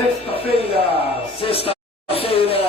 Sexta-feira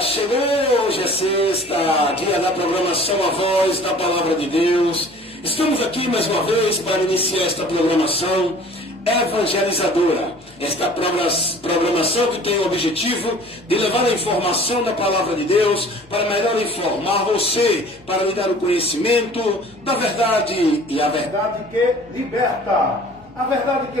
chegou, hoje é sexta, dia da programação A Voz da Palavra de Deus. Estamos aqui mais uma vez para iniciar esta programação evangelizadora. Esta programação que tem o objetivo de levar a informação da Palavra de Deus para melhor informar você, para lhe dar o conhecimento da verdade. E a verdade que liberta. A verdade que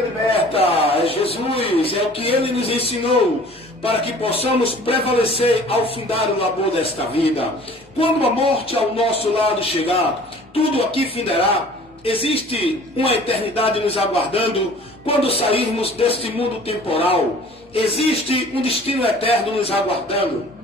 liberta é Jesus, é o que Ele nos ensinou, para que possamos prevalecer ao findar o labor desta vida. Quando a morte ao nosso lado chegar, tudo aqui findará. Existe uma eternidade nos aguardando quando sairmos deste mundo temporal. Existe um destino eterno nos aguardando.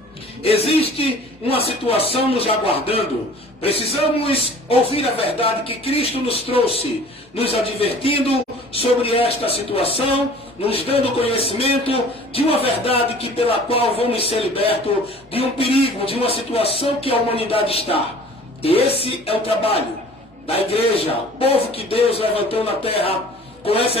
Existe uma situação nos aguardando. Precisamos ouvir a verdade que Cristo nos trouxe, nos advertindo sobre esta situação, nos dando conhecimento de uma verdade que pela qual vamos ser libertos de um perigo, de uma situação que a humanidade está. E esse é o trabalho da igreja, o povo que Deus levantou na terra, com essa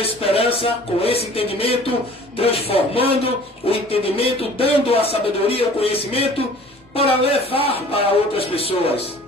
esperança, com esse entendimento, transformando o entendimento, dando a sabedoria, o conhecimento, para levar para outras pessoas,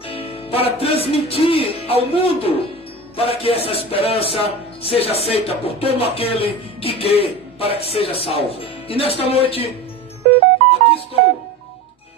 para transmitir ao mundo, para que essa esperança seja aceita por todo aquele que crê, para que seja salvo. E nesta noite, aqui estou,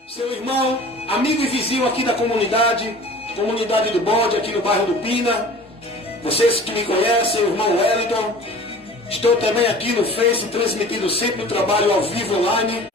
seu irmão, amigo e vizinho aqui da comunidade do Bode, aqui no bairro do Pina. Vocês que me conhecem, o irmão Wellington. Estou também aqui no Face, transmitindo sempre o trabalho ao vivo online.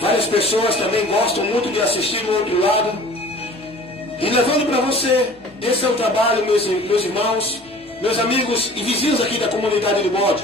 Várias pessoas também gostam muito de assistir do outro lado. E levando para você, esse é o trabalho, meus irmãos, meus amigos e vizinhos aqui da comunidade do Bode.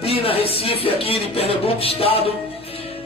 Pina, Recife, aqui de Pernambuco, estado.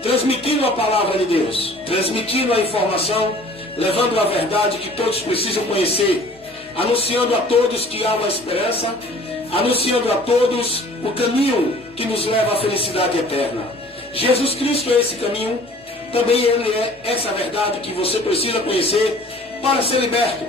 Transmitindo a palavra de Deus, transmitindo a informação, levando a verdade que todos precisam conhecer. Anunciando a todos que há uma esperança, anunciando a todos o caminho que nos leva à felicidade eterna. Jesus Cristo é esse caminho, também Ele é essa verdade que você precisa conhecer para ser liberto.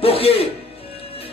Porque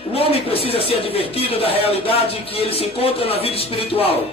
o homem precisa ser advertido da realidade que ele se encontra na vida espiritual.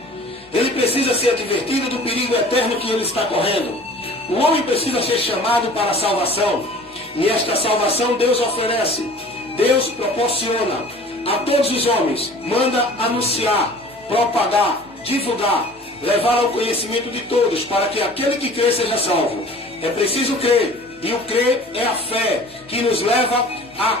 Ele precisa ser advertido do perigo eterno que ele está correndo. O homem precisa ser chamado para a salvação. E esta salvação Deus oferece. Deus proporciona a todos os homens, manda anunciar, propagar, divulgar, levar ao conhecimento de todos, para que aquele que crê seja salvo. É preciso crer, e o crer é a fé, que nos leva a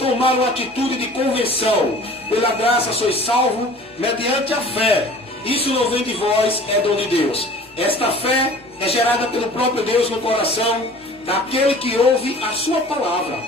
tomar uma atitude de conversão. Pela graça sois salvo, mediante a fé. Isso não vem de vós, é dom de Deus. Esta fé é gerada pelo próprio Deus no coração daquele que ouve a sua palavra.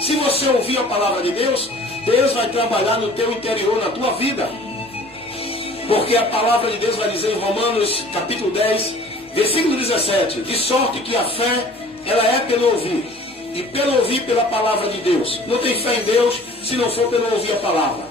Se você ouvir a palavra de Deus, Deus vai trabalhar no teu interior, na tua vida. Porque a palavra de Deus vai dizer em Romanos capítulo 10, versículo 17, de sorte que a fé, ela é pelo ouvir, e pelo ouvir pela palavra de Deus. Não tem fé em Deus se não for pelo ouvir a palavra.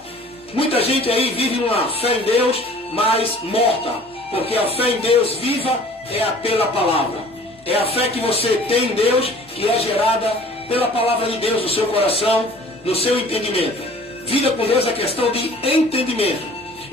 Muita gente aí vive uma fé em Deus, mas morta, porque a fé em Deus viva é a pela palavra. É a fé que você tem em Deus, que é gerada pela palavra de Deus no seu coração, no seu entendimento. Vida com Deus é questão de entendimento.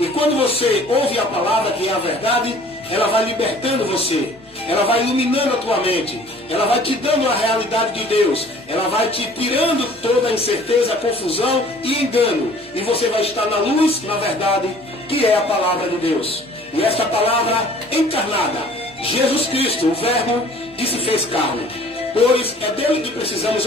E quando você ouve a palavra, que é a verdade, ela vai libertando você. Ela vai iluminando a tua mente. Ela vai te dando a realidade de Deus. Ela vai te tirando toda a incerteza, a confusão e engano. E você vai estar na luz, na verdade, que é a palavra de Deus. E esta palavra encarnada, Jesus Cristo, o Verbo que se fez carne. Pois é dele que precisamos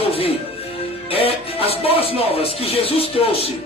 ouvir. É as boas novas que Jesus trouxe,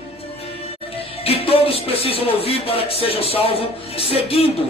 que todos precisam ouvir para que sejam salvos, seguindo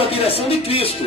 a direção de Cristo.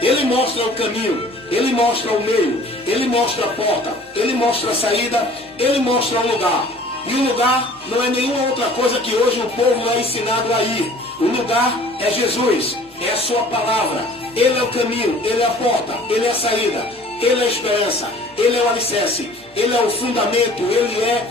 Ele mostra o caminho, Ele mostra o meio, Ele mostra a porta, Ele mostra a saída, Ele mostra o lugar. E o lugar não é nenhuma outra coisa que hoje o povo é ensinado a ir. O lugar é Jesus, é a sua palavra. Ele é o caminho, Ele é a porta, Ele é a saída, Ele é a esperança, Ele é o alicerce, Ele é o fundamento, Ele é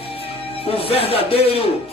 o verdadeiro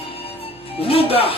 lugar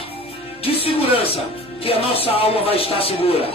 de segurança que a nossa alma vai estar segura.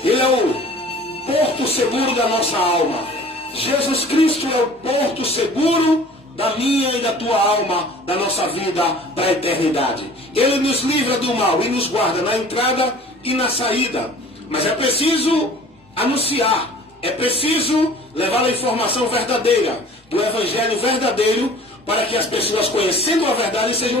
Ele é o porto seguro da nossa alma. Jesus Cristo é o porto seguro da minha e da tua alma, da nossa vida para a eternidade. Ele nos livra do mal e nos guarda na entrada e na saída. Mas é preciso anunciar, é preciso levar a informação verdadeira, do evangelho verdadeiro, para que as pessoas, conhecendo a verdade, sejam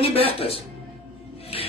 libertas.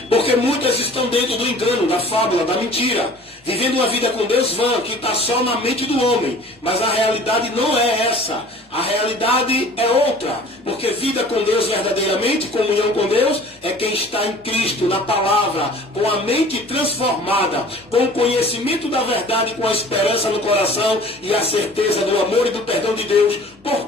Porque muitas estão dentro do engano, da fábula, da mentira, vivendo uma vida com Deus vã, que está só na mente do homem. Mas a realidade não é essa. A realidade é outra. Porque vida com Deus verdadeiramente, comunhão com Deus, é quem está em Cristo, na palavra, com a mente transformada, com o conhecimento da verdade, com a esperança no coração e a certeza do amor e do perdão de Deus, por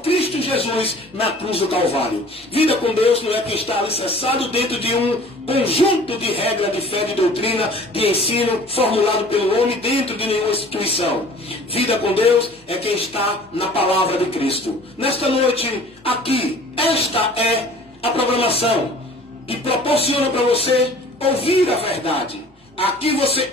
Cristo Jesus, na cruz do Calvário. Vida com Deus não é quem está alicerçado dentro de um conjunto de regra, de fé, de doutrina, de ensino, formulado pelo homem dentro de nenhuma instituição. Vida com Deus é quem está na palavra de Cristo. Nesta noite, aqui, esta é a programação que proporciona para você ouvir a verdade. Aqui você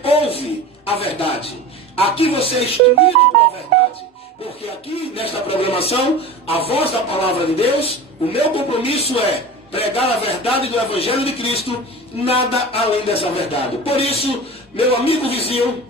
ouve a verdade. Aqui você é instruído pela verdade. Porque aqui, nesta programação, a voz da palavra de Deus, o meu compromisso é pregar a verdade do Evangelho de Cristo, nada além dessa verdade. Por isso, meu amigo vizinho,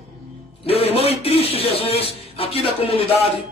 meu irmão em Cristo Jesus, aqui da comunidade,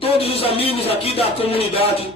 todos os amigos aqui da comunidade,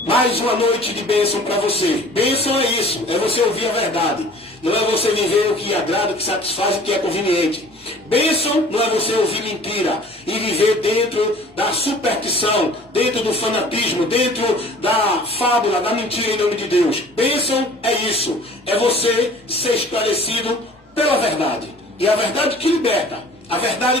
mais uma noite de bênção para você. Bênção é isso, é você ouvir a verdade. Não é você viver o que agrada, o que satisfaz, o que é conveniente. Bênção não é você ouvir mentira e viver dentro da superstição, dentro do fanatismo, dentro da fábula, da mentira em nome de Deus. Bênção é isso, é você ser esclarecido pela verdade. E a verdade que liberta, a verdade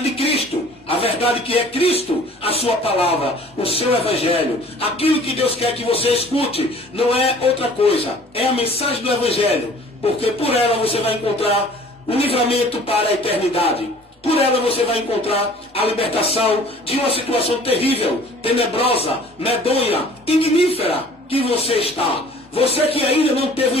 de Cristo, a verdade que é Cristo, a sua palavra, o seu evangelho. Aquilo que Deus quer que você escute não é outra coisa, é a mensagem do evangelho, porque por ela você vai encontrar o livramento para a eternidade. Por ela você vai encontrar a libertação de uma situação terrível, tenebrosa, medonha, ignífera que você está. Você que ainda não teve um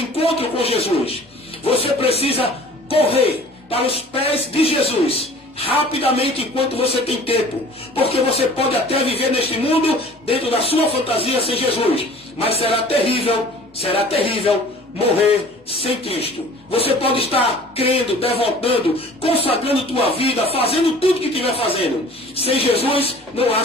encontro com Jesus, você precisa correr para os pés de Jesus, rapidamente enquanto você tem tempo. Porque você pode até viver neste mundo dentro da sua fantasia sem Jesus, mas será terrível morrer sem Cristo. Você pode estar crendo, devotando, consagrando tua vida, fazendo tudo que estiver fazendo. Sem Jesus não há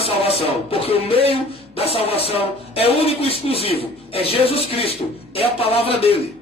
salvação, porque o meio da salvação é único e exclusivo. É Jesus Cristo, é a palavra dele.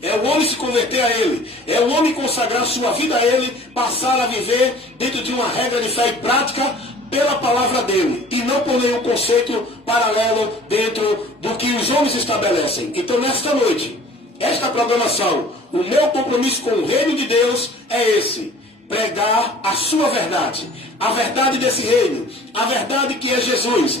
É o homem se converter a Ele. É o homem consagrar sua vida a Ele, passar a viver dentro de uma regra de fé e prática pela palavra dele. E não por nenhum conceito paralelo dentro do que os homens estabelecem. Então, nesta noite, esta programação, o meu compromisso com o reino de Deus é esse. Pregar a sua verdade. A verdade desse reino. A verdade que é Jesus.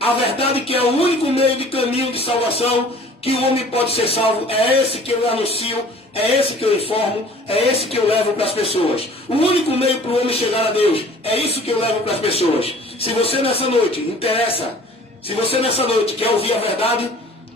A verdade que é o único meio de caminho de salvação que o homem pode ser salvo. É esse que eu anuncio, é esse que eu informo, é esse que eu levo para as pessoas. O único meio para o homem chegar a Deus, é isso que eu levo para as pessoas. Se você nessa noite interessa, se você nessa noite quer ouvir a verdade,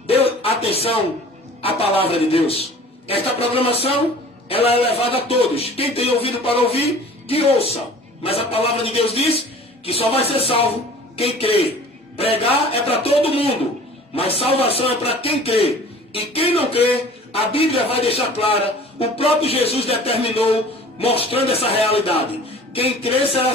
dê atenção à palavra de Deus. Esta programação, ela é levada a todos. Quem tem ouvido para ouvir, que ouça. Mas a palavra de Deus diz que só vai ser salvo quem crê. Pregar é para todo mundo. Mas salvação é para quem crê. E quem não crê, a Bíblia vai deixar clara, o próprio Jesus determinou, mostrando essa realidade. Quem crê será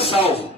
salvo.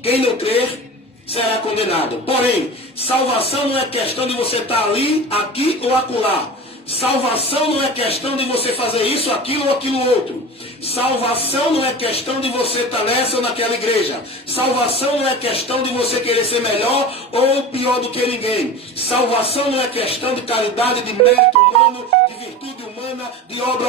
Quem não crer será condenado. Porém, salvação não é questão de você estar ali, aqui ou acolá. Salvação não é questão de você fazer isso, aquilo ou aquilo outro. Salvação não é questão de você estar nessa ou naquela igreja. Salvação não é questão de você querer ser melhor ou pior do que ninguém. Salvação não é questão de caridade, de mérito humano, de virtude humana, de obra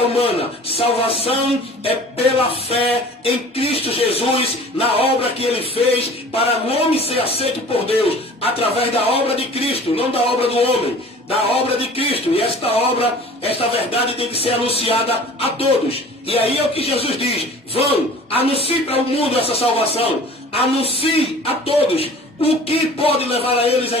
humana. Salvação é pela fé em Cristo Jesus, na obra que Ele fez para o homem ser aceito por Deus, através da obra de Cristo, não da obra do homem, da obra de Cristo. E esta obra, esta verdade tem que ser anunciada a todos. E aí é o que Jesus diz: vão, anuncie para o mundo essa salvação, anuncie a todos o que pode levar a eles a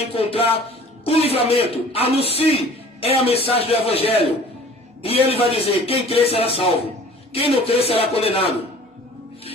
encontrar o livramento. Anuncie, é a mensagem do Evangelho. E ele vai dizer: quem crê será salvo, quem não crê será condenado.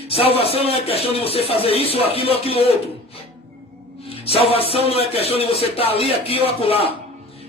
Salvação não é questão de você fazer isso ou aquilo outro. Salvação não é questão de você estar ali, aqui ou acolá.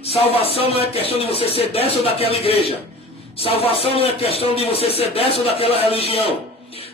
Salvação não é questão de você ser dessa ou daquela igreja. Salvação não é questão de você ser dessa ou daquela religião.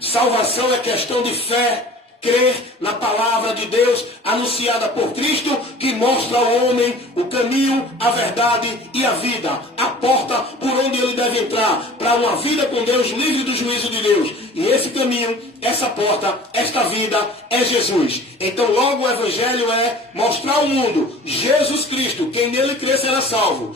Salvação é questão de fé, crer na palavra de Deus anunciada por Cristo, que mostra ao homem o caminho, a verdade e a vida, a porta por onde ele deve entrar para uma vida com Deus, livre do juízo de Deus. E esse caminho, essa porta, esta vida é Jesus. Então logo o evangelho é mostrar ao mundo Jesus Cristo. Quem nele crê será salvo,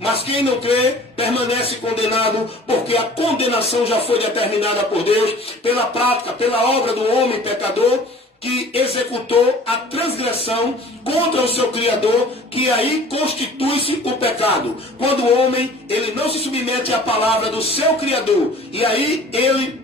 mas quem não crê permanece condenado, porque a condenação já foi determinada por Deus pela prática, pela obra do homem pecador, que executou a transgressão contra o seu Criador, que aí constitui-se o pecado. Quando o homem, ele não se submete à palavra do seu Criador, e aí ele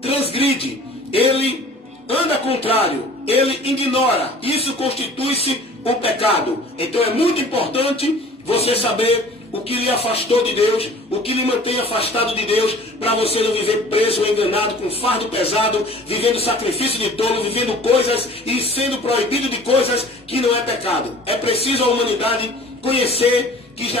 transgride, ele anda contrário, ele ignora, isso constitui-se o pecado. Então é muito importante você saber o que lhe afastou de Deus, o que lhe mantém afastado de Deus, para você não viver preso ou enganado, com fardo pesado, vivendo sacrifício de tolo, vivendo coisas e sendo proibido de coisas que não é pecado. É preciso a humanidade conhecer que já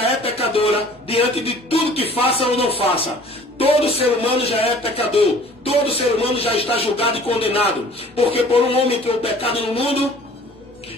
é pecadora diante de tudo que faça ou não faça. Todo ser humano já é pecador, todo ser humano já está julgado e condenado, porque por um homem entrou o pecado no mundo,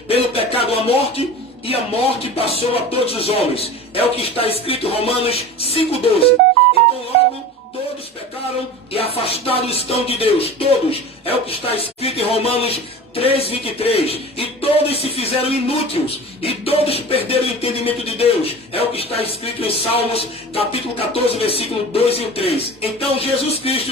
pelo pecado a morte, e a morte passou a todos os homens. É o que está escrito em Romanos 5,12. Então logo todos pecaram e afastados estão de Deus. Todos. É o que está escrito em Romanos 3,23. E todos se fizeram inúteis. E todos perderam o entendimento de Deus. É o que está escrito em Salmos, capítulo 14, versículo 2 e 3. Então Jesus Cristo,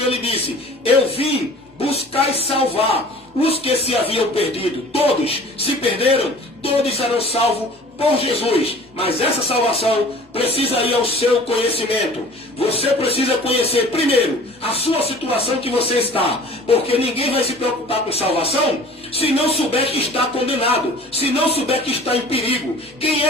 ele disse: eu vim buscar e salvar os que se haviam perdido. Todos se perderam, todos serão salvos por Jesus. Mas essa salvação precisa ir ao seu conhecimento. Você precisa conhecer primeiro a sua situação que você está. Porque ninguém vai se preocupar com salvação se não souber que está condenado, se não souber que está em perigo. Quem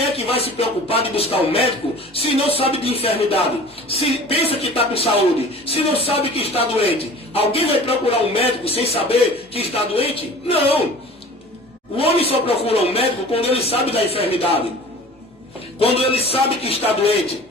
é que vai se preocupar de buscar um médico se não sabe de enfermidade? Se pensa que está com saúde, se não sabe que está doente. Alguém vai procurar um médico sem saber que está doente? Não. O homem só procura um médico quando ele sabe da enfermidade, quando ele sabe que está doente.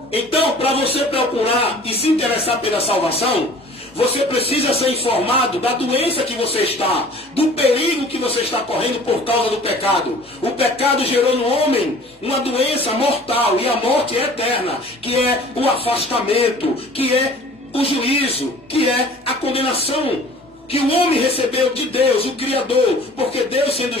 Então, para você procurar e se interessar pela salvação, você precisa ser informado da doença que você está, do perigo que você está correndo por causa do pecado. O pecado gerou no homem uma doença mortal, e a morte é eterna, que é o afastamento, que é o juízo, que é a condenação que o homem recebeu de Deus, o Criador, porque Deus, sendo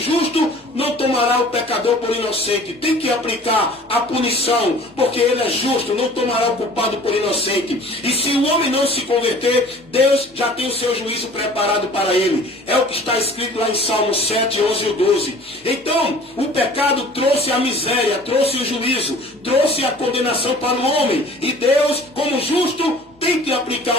justo, não tomará o pecador por inocente. Tem que aplicar a punição, porque ele é justo, não tomará o culpado por inocente. E se o homem não se converter, Deus já tem o seu juízo preparado para ele. É o que está escrito lá em Salmos 7, 11 e 12. Então, o pecado trouxe a miséria, trouxe o juízo, trouxe a condenação para o homem. E Deus, como justo, tem que aplicar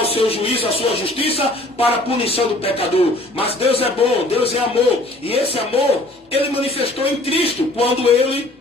o seu juízo, a sua justiça, para a punição do pecador. Mas Deus é bom, Deus é amor. E esse amor, ele manifestou em Cristo, quando ele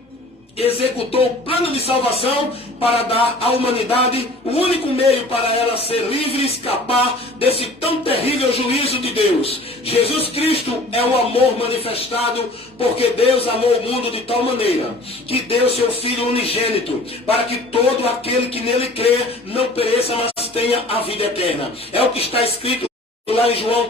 executou o plano de salvação para dar à humanidade o único meio para ela ser livre e escapar desse tão terrível juízo de Deus. Jesus Cristo é o amor manifestado, porque Deus amou o mundo de tal maneira que deu seu Filho unigênito, para que todo aquele que nele crê não pereça, mas tenha a vida eterna. É o que está escrito lá em João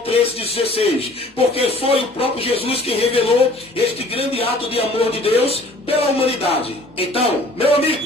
13,16, porque foi o próprio Jesus quem revelou este grande ato de amor de Deus pela humanidade. Então, meu amigo,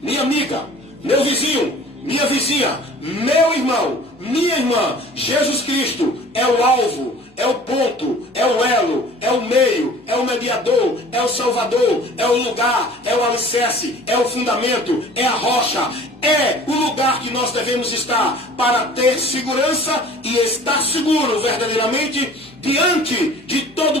minha amiga, meu vizinho, minha vizinha, meu irmão, minha irmã, Jesus Cristo é o alvo, é o ponto, é o elo, é o meio, é o mediador, é o salvador, é o lugar, é o alicerce, é o fundamento, é a rocha, é o lugar que nós devemos estar para ter segurança e estar seguro verdadeiramente diante de todo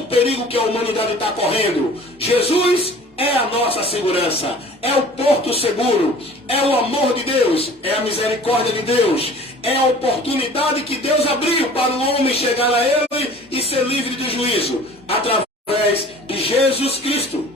o perigo que a humanidade está correndo. Jesus é a nossa segurança, é o porto seguro, é o amor de Deus, é a misericórdia de Deus, é a oportunidade que Deus abriu para o homem chegar a Ele e ser livre do juízo, através de Jesus Cristo.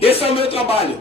Esse é o meu trabalho,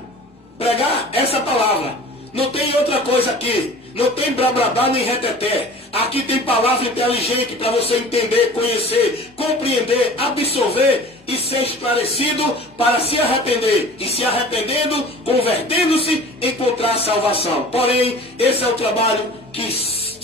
pregar essa palavra. Não tem outra coisa aqui, não tem blá nem reteté. Aqui tem palavra inteligente para você entender, conhecer, compreender, absorver e ser esclarecido para se arrepender. E se arrependendo, convertendo-se, encontrar salvação. Porém, esse é o trabalho que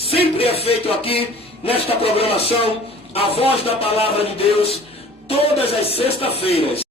sempre é feito aqui, nesta programação, a voz da palavra de Deus, todas as sextas-feiras.